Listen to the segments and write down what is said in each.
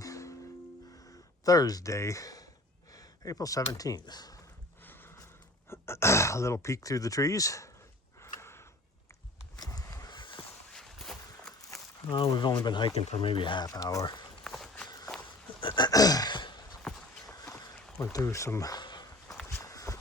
morning, Thursday, April 17th. A little peek through the trees. Oh, we've only been hiking for maybe a half hour. Went through some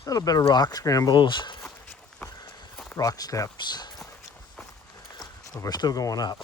little bit of rock scrambles, rock steps, but we're still going up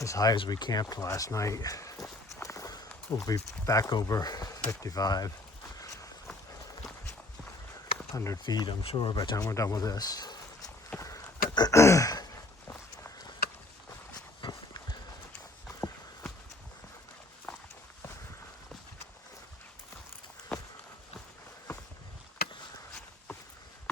as high as we camped last night. We'll be back over 5,500 feet, I'm sure, by the time we're done with this.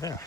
There.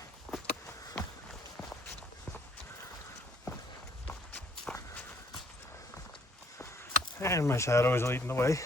And my shadow is leading the way.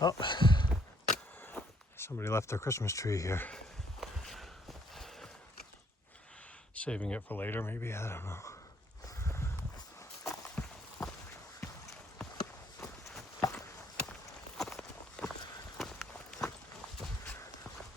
Oh, somebody left their Christmas tree here. Saving it for later, maybe, I don't know.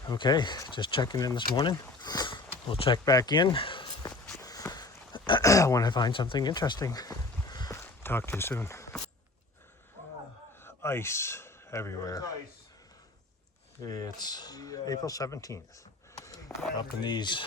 Okay, just checking in this morning. We'll check back in when I find something interesting. Talk to you soon. Ice everywhere. It's April 17th. Up in these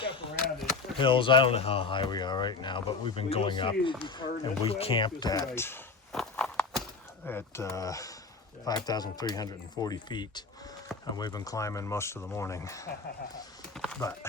hills, I don't know how high we are right now, but we've been going up, and we camped at 5,340 feet. And we've been climbing most of the morning, but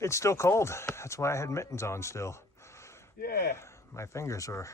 it's still cold. That's why I had mittens on still. Yeah. My fingers were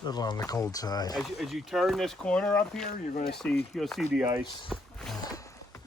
a little on the cold side. As you turn this corner up here, you'll see the ice.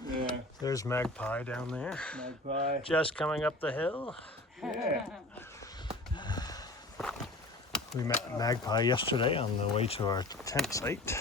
Yeah. There's Magpie down there. Magpie. Just coming up the hill. Yeah. We met Magpie yesterday on the way to our tent site.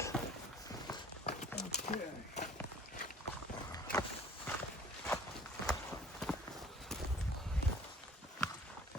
Okay.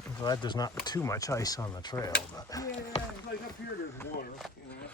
I'm glad there's not too much ice on the trail, but Yeah, like up here there's water, you know.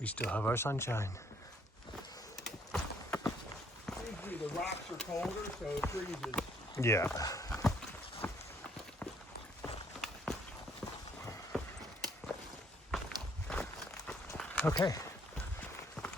we still have our sunshine. Usually the rocks are colder, so it freezes. Yeah. Okay.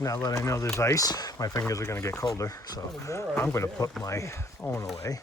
Now that I know there's ice, my fingers are going to get colder, so I'm going to put my phone away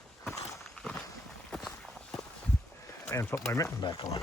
and put my mitten back on.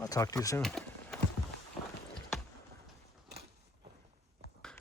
I'll talk to you soon.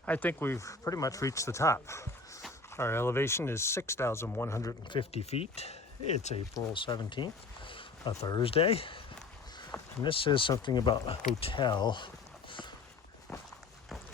I think we've pretty much reached the top. Our elevation is 6,150 feet. It's April 17th, a Thursday. And this says something about a hotel.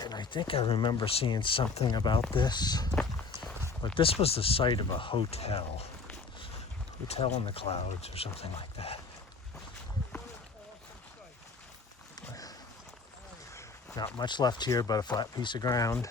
And I think I remember seeing something about this. But this was the site of a hotel. Hotel in the clouds or something like that. Not much left here but a flat piece of ground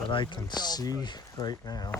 that I can see right now.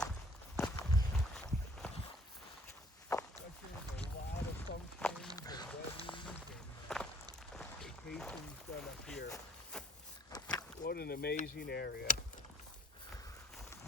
What an amazing area.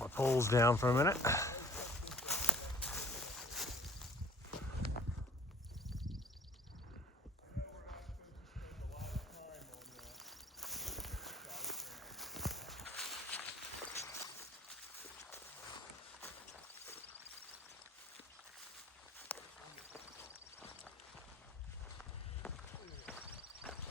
My pole's down for a minute.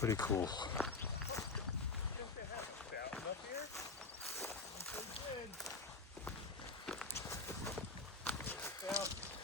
Pretty cool.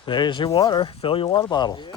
There's your water. Fill your water bottle. Yeah.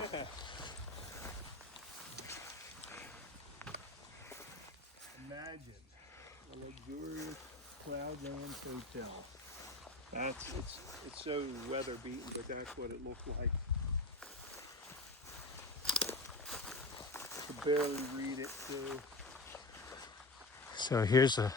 Imagine a luxurious Cloudlands hotel. It's so weather beaten, but that's what it looked like. Could barely read it through. So here's a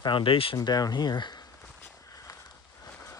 foundation down here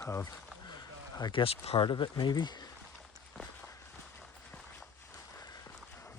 of, I guess, part of it maybe.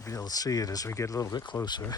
Be able to see it as we get a little bit closer.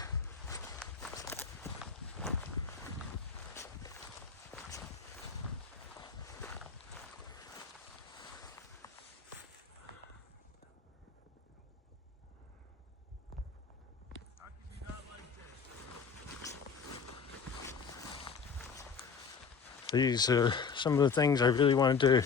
These are some of the things I really wanted to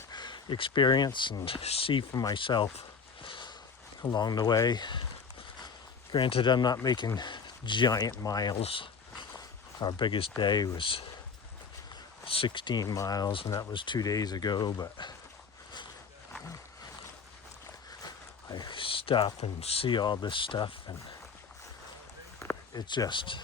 experience and see for myself along the way. Granted, I'm not making giant miles. Our biggest day was 16 miles, and that was 2 days ago, but I stop and see all this stuff, and it just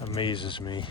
amazes me.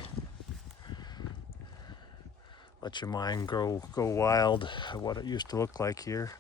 Let your mind go wild at what it used to look like here.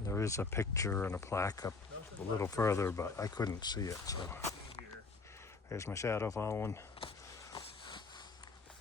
There is a picture and a plaque up a little further, but I couldn't see it, so there's my shadow following.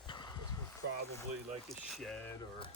This was probably like a shed or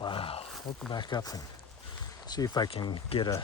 Wow, we'll go back up and see if I can get a...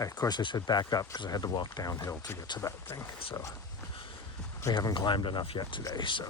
Of course I said back up because I had to walk downhill to get to that thing, so we haven't climbed enough yet today, so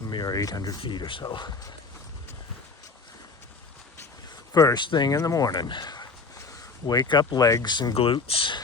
a mere 800 feet or so. First thing in the morning, wake up legs and glutes.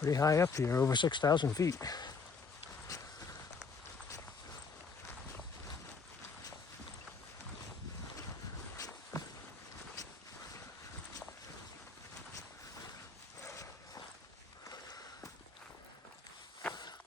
Pretty high up here, over 6,000 feet.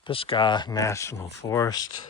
Pisgah National Forest.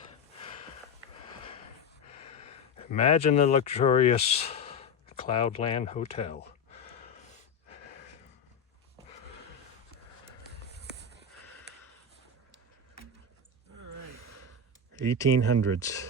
Imagine the luxurious Cloudland Hotel. All right. 1800s.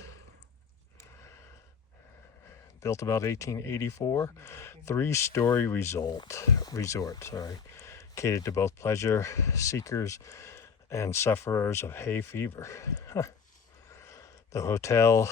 Built about 1884. 3-story resort. Catered to both pleasure seekers and sufferers of hay fever. The hotel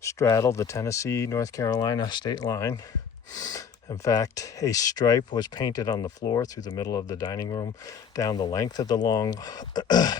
straddled the Tennessee-North Carolina state line. In fact, a stripe was painted on the floor through the middle of the dining room, down the length of the long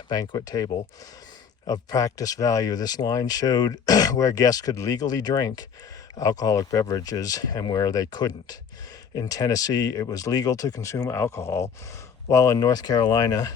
banquet table. Of practice value, this line showed where guests could legally drink alcoholic beverages and where they couldn't. In Tennessee, it was legal to consume alcohol, while in North Carolina,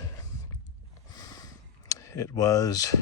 it was,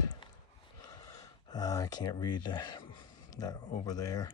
I can't read that over there.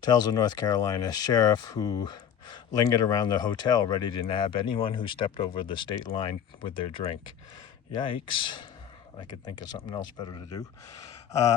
Tells a North Carolina sheriff who lingered around the hotel ready to nab anyone who stepped over the state line with their drink. Yikes. I could think of something else better to do.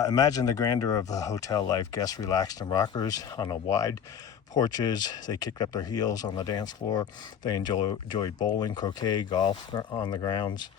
Imagine the grandeur of the hotel life. Guests relaxed in rockers on a wide porches. They kicked up their heels on the dance floor. They enjoyed bowling, croquet, golf on the grounds.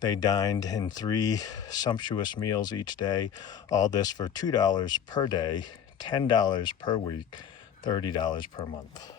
They dined in 3 sumptuous meals each day. All this for $2 per day, $10 per week, $30 per month.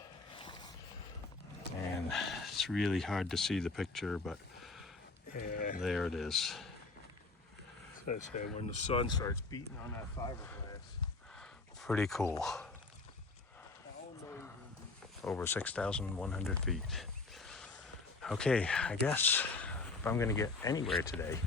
And it's really hard to see the picture, but yeah. There it is. So I say when the sun starts beating on that fiberglass. Pretty cool. Over 6,100 feet. Okay, I guess if I'm gonna get anywhere today,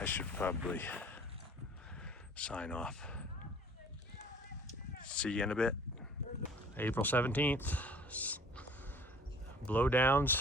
I should probably sign off. See you in a bit. April 17th. Blowdowns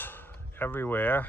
everywhere,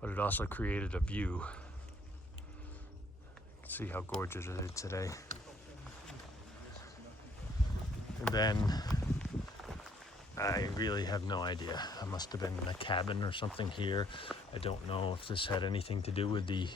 but it also created a view. See how gorgeous it is today. And then I really have no idea. I must have been in a cabin or something here. I don't know if this had anything to do with the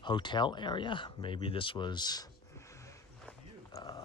hotel area. Maybe this was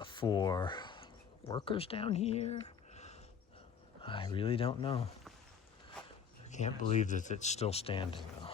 for workers down here. I really don't know. I can't believe that it's still standing though.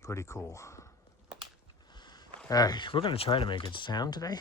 Pretty cool. All right, we're gonna try to make it to town today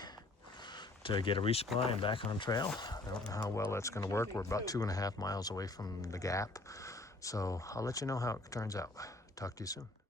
to get a resupply and back on trail. I don't know how well that's gonna work. We're about 2.5 miles away from the gap. So I'll let you know how it turns out. Talk to you soon.